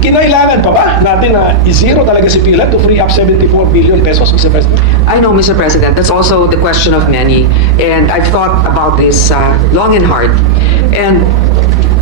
kinailangan pa ba natin na i-zero talaga si PhilHealth to free up 74 billion pesos, Mr. President? I know, Mr. President, that's also the question of many. And I've thought about this long and hard. And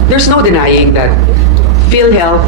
there's no denying that PhilHealth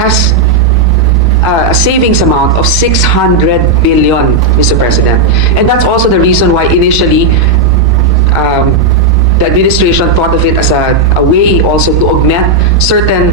has a savings amount of 600 billion, Mr. President. And that's also the reason why initially the administration thought of it as a way also to augment certain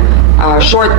short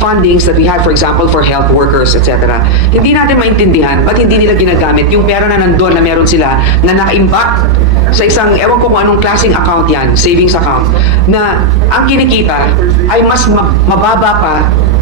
fundings that we had, for example, for health workers, etc. Hindi natin maintindihan ba't hindi nila ginagamit yung pera na nandun na meron sila na naka-impact sa isang, ewan ko kung anong klaseng account yan, savings account, na ang kinikita ay mas mababa pa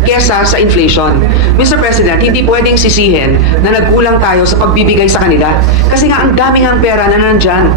kesa sa inflation. Mr. President, hindi pwedeng sisihin na nagkulang tayo sa pagbibigay sa kanila. Kasi nga ang daming ang pera na nandyan.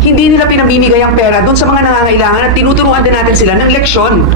Hindi nila pinamimigay ang pera doon sa mga nangangailangan at tinuturuan din natin sila ng leksyon.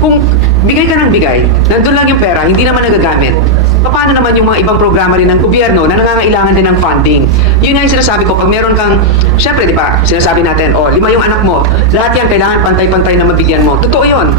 Kung bigay ka ng bigay, nandun lang yung pera, hindi naman nagagamit. Paano naman yung mga ibang programa rin ng gobyerno na nangangailangan din ng funding? Yun nga yung sinasabi ko, pag meron kang, syempre di ba, sinasabi natin, 5 yung anak mo, lahat yan kailangan pantay-pantay na mabigyan mo. Totoo yun.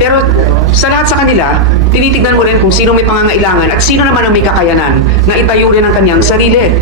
Pero sa lahat sa kanila, tinitignan mo rin kung sino may pangangailangan at sino naman ang may kakayanan na itayo rin ang kanyang sarili.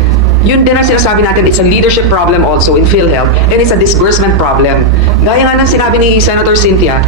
Yun din ang sinasabi natin, it's a leadership problem also in PhilHealth and it's a disbursement problem. Gaya nga ng sinabi ni Senator Cynthia,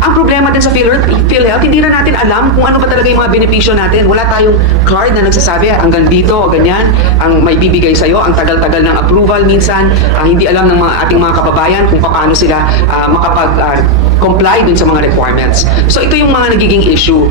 ang problema din sa PhilHealth, hindi na natin alam kung ano ba talaga yung mga benepisyo natin. Wala tayong card na nagsasabi, hanggang dito, ganyan, ang may bibigay sa'yo, ang tagal-tagal ng approval minsan, hindi alam ng ating mga kababayan kung paano sila makapag-comply dun sa mga requirements. So ito yung mga nagiging issue.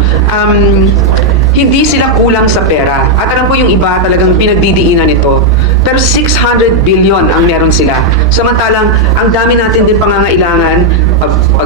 Hindi sila kulang sa pera. At alam ko yung iba talagang pinagdidiinan nito. Pero 600 billion ang meron sila. Samantalang, ang dami natin din pangangailangan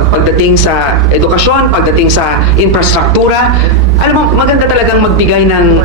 pagdating sa edukasyon, pagdating sa infrastruktura. Alam mo, maganda talagang magbigay ng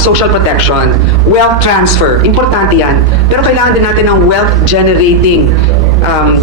social protection, wealth transfer. Importante yan. Pero kailangan din natin ng wealth generating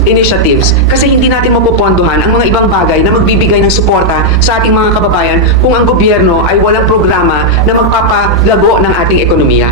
initiatives kasi hindi natin mapupondohan ang mga ibang bagay na magbibigay ng suporta sa ating mga kababayan kung ang gobyerno ay walang programa na magpapalago ng ating ekonomiya.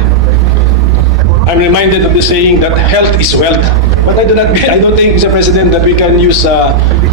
I'm reminded of the saying that health is wealth. But I don't think, Mr. President, that we can use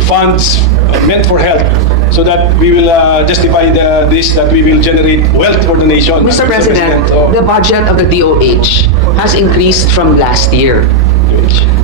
funds meant for health so that we will justify that we will generate wealth for the nation. Mr. President, the budget of the DOH has increased from last year.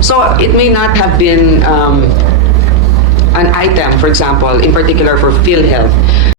So it may not have been an item, for example, in particular for PhilHealth.